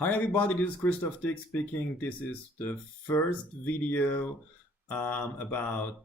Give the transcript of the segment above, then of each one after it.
Hi everybody, this is Christoph Dick speaking. This is the first video about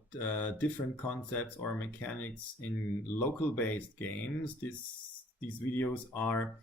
different concepts or mechanics in local-based games. These videos are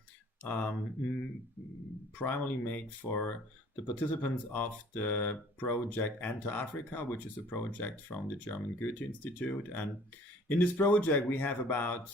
primarily made for the participants of the project Enter Africa, which is a project from the German Goethe Institute. And in this project, we have about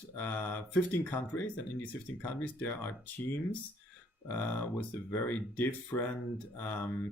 15 countries, and in these 15 countries, there are teams with a very different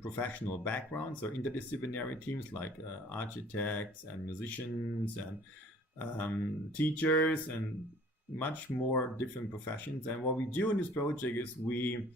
professional backgrounds, so interdisciplinary teams like architects and musicians and teachers and much more different professions. And what we do in this project is we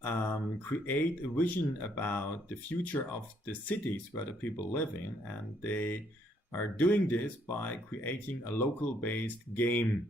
create a vision about the future of the cities where the people live in, and they are doing this by creating a local based game.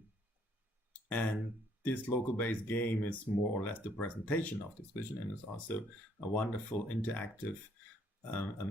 And this local based game is more or less the presentation of this vision, and it's also a wonderful interactive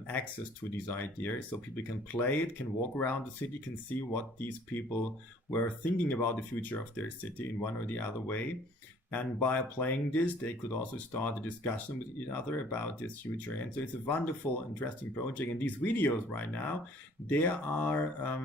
access to these ideas, so people can play it, can walk around the city, can see what these people were thinking about the future of their city in one or the other way. And by playing this, they could also start a discussion with each other about this future. And so it's a wonderful, interesting project. And these videos right now, they are,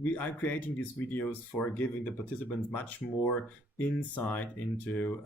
we are creating these videos for giving the participants much more insight into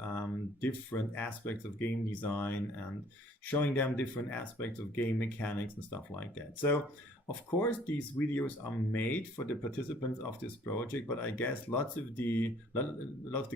different aspects of game design and showing them different aspects of game mechanics and stuff like that. So of course, these videos are made for the participants of this project, but I guess lots of the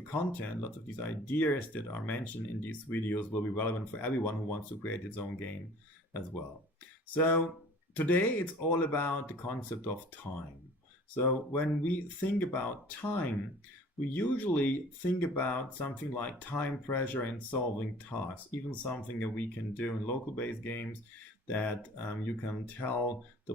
content, lots of these ideas that are mentioned in these videos will be relevant for everyone who wants to create its own game as well. So today it's all about the concept of time. So when we think about time, we usually think about something like time pressure and solving tasks, even something that we can do in local-based games that you can tell the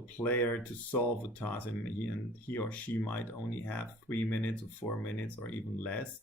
player to solve a task, and he or she might only have 3 minutes or 4 minutes or even less.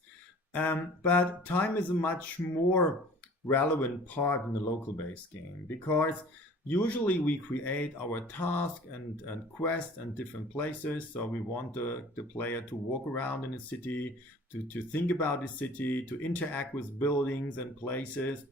But time is a much more relevant part in the local-based game, because usually we create our task and quest in different places. So we want the player to walk around in a city, to think about the city, to interact with buildings and places.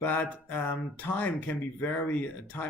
But time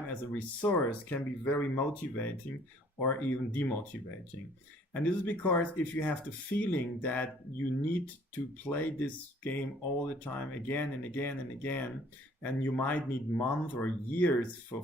as a resource can be very motivating or even demotivating. And this is because if you have the feeling that you need to play this game all the time again and again and again, and you might need months or years for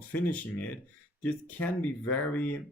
finishing it, this can be very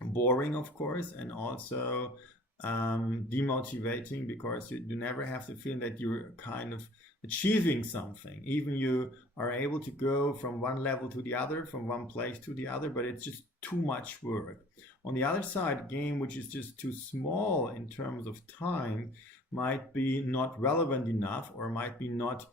boring, of course, and also demotivating, because you never have the feeling that you're kind of achieving something. Even you are able to go from one level to the other, from one place to the other, but it's just too much work. On the other side, a game which is just too small in terms of time might be not relevant enough, or might be not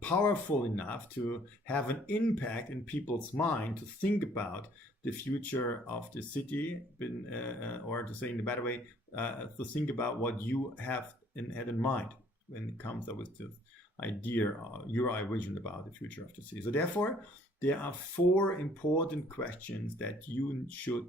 powerful enough to have an impact in people's mind to think about the future of the city, or to say in a better way, to think about what you had in mind when it comes up with this idea, your vision about the future of the city. So therefore, there are 4 important questions that you should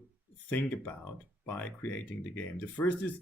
think about by creating the game. The first is,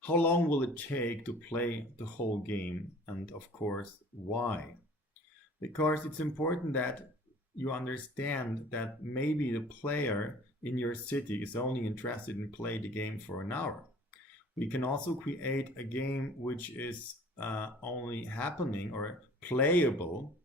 how long will it take to play the whole game? And of course, why? Because it's important that you understand that maybe the player in your city is only interested in playing the game for an hour. We can also create a game which is only happening or playable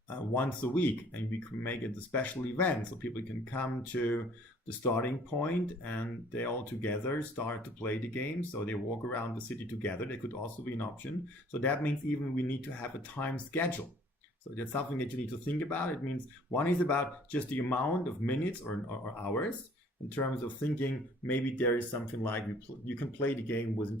once a week, and we can make it a special event, so people can come to the starting point and they all together start to play the game. So they walk around the city together. That could also be an option. So that means even we need to have a time schedule. So that's something that you need to think about. It means one is about just the amount of minutes or hours, in terms of thinking maybe there is something like you can play the game within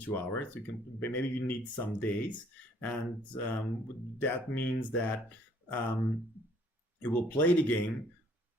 2 hours. Maybe you need some days, and that means that you will play the game,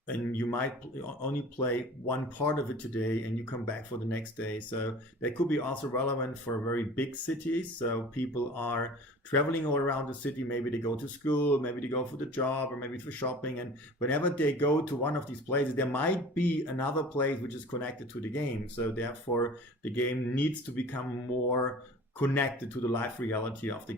and you might only play one part of it today, and you come back for the next day. So that could be also relevant for very big cities. So people are traveling all around the city. Maybe they go to school, maybe they go for the job, or maybe for shopping. And whenever they go to one of these places, there might be another place which is connected to the game. So therefore, the game needs to become more connected to the life reality of the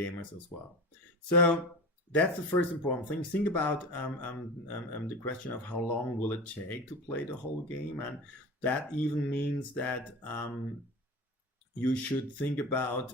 gamers as well. So that's the first important thing. Think about the question of how long will it take to play the whole game, and that even means that you should think about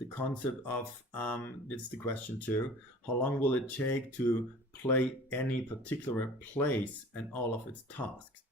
the concept of, it's the question too, how long will it take to play any particular place and all of its tasks.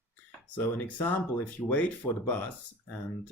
So an example, if you wait for the bus and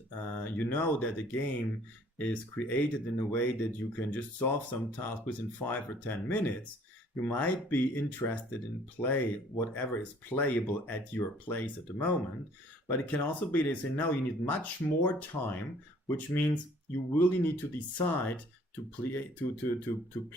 you know that the game is created in a way that you can just solve some task within 5 or 10 minutes, you might be interested in play whatever is playable at your place at the moment. But it can also be they say, no, you need much more time, which means you really need to decide to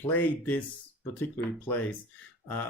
play this particular place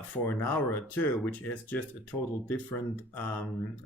for an hour or two, which is just a total different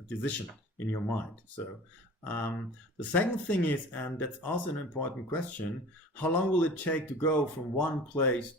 decision in your mind. So the second thing is, and that's also an important question, how long will it take to go from one place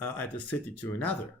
at the city to another?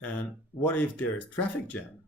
And what if there's traffic jam?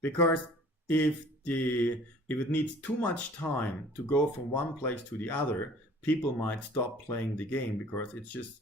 Because if it needs too much time to go from one place to the other, people might stop playing the game because it's just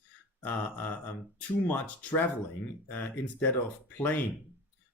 too much traveling instead of playing.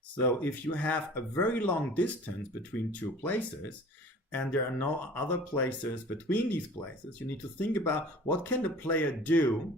So if you have a very long distance between two places and there are no other places between these places, you need to think about what can the player do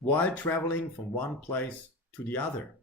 while traveling from one place to the other.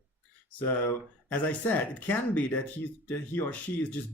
So as I said, it can be that he or she is just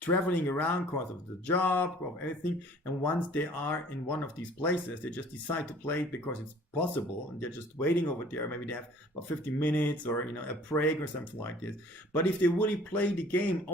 traveling around because of the job, or everything, and once they are in one of these places, they just decide to play it because it's possible, and they're just waiting over there. Maybe they have about 50 minutes or a break or something like this. But if they really play the game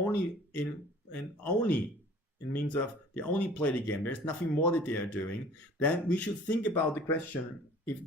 it means of they only play the game, there's nothing more that they are doing, then we should think about the question, if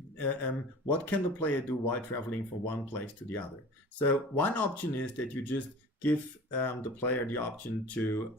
what can the player do while traveling from one place to the other. So one option is that you just give the player the option to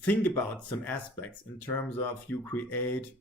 think about some aspects in terms of you create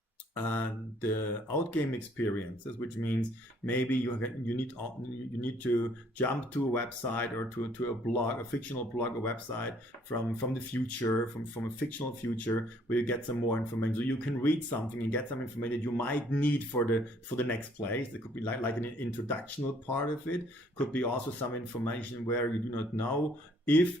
the outgame experiences, which means maybe you need to jump to a website or to a blog, a fictional blog, a website from the future, from a fictional future, where you get some more information. So you can read something and get some information that you might need for the next place. It could be like an introductional part of it. Could be also some information where you do not know if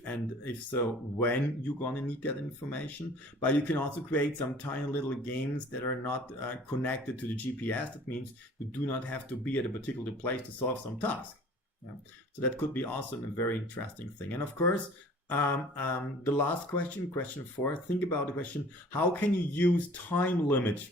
so when you're gonna need that information. But you can also create some tiny little games that are not connected to the GPS. That means you do not have to be at a particular place to solve some task. Yeah. So that could be also a very interesting thing. And of course, the last question 4, think about the question, how can you use time limit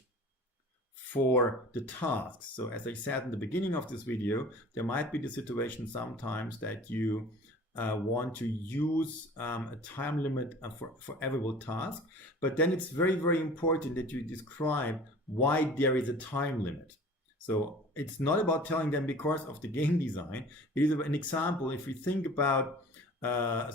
for the tasks? So as I said in the beginning of this video, there might be the situation sometimes that you want to use a time limit for every task, but then it's very, very important that you describe why there is a time limit. So it's not about telling them because of the game design. It is an example. If we think about a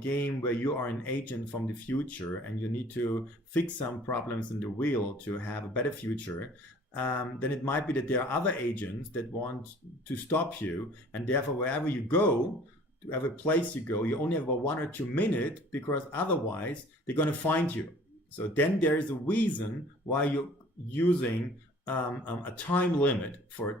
game where you are an agent from the future and you need to fix some problems in the wheel to have a better future, then it might be that there are other agents that want to stop you, and therefore wherever you go, to every place you go, you only have about 1 or 2 minutes, because otherwise they're going to find you. So then there is a reason why you're using a time limit for a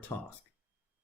task.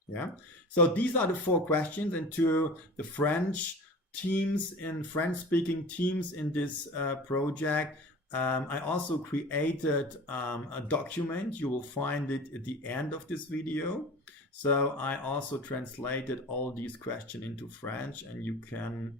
Yeah. So these are the 4 questions, and to the French teams and French-speaking teams in this project, I also created a document. You will find it at the end of this video. So I also translated all these questions into French, and you can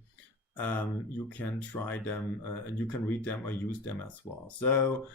try them and you can read them or use them as well. So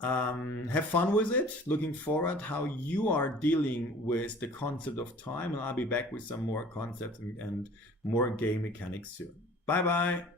have fun with it. Looking forward how you are dealing with the concept of time, and I'll be back with some more concepts and more game mechanics soon. Bye bye.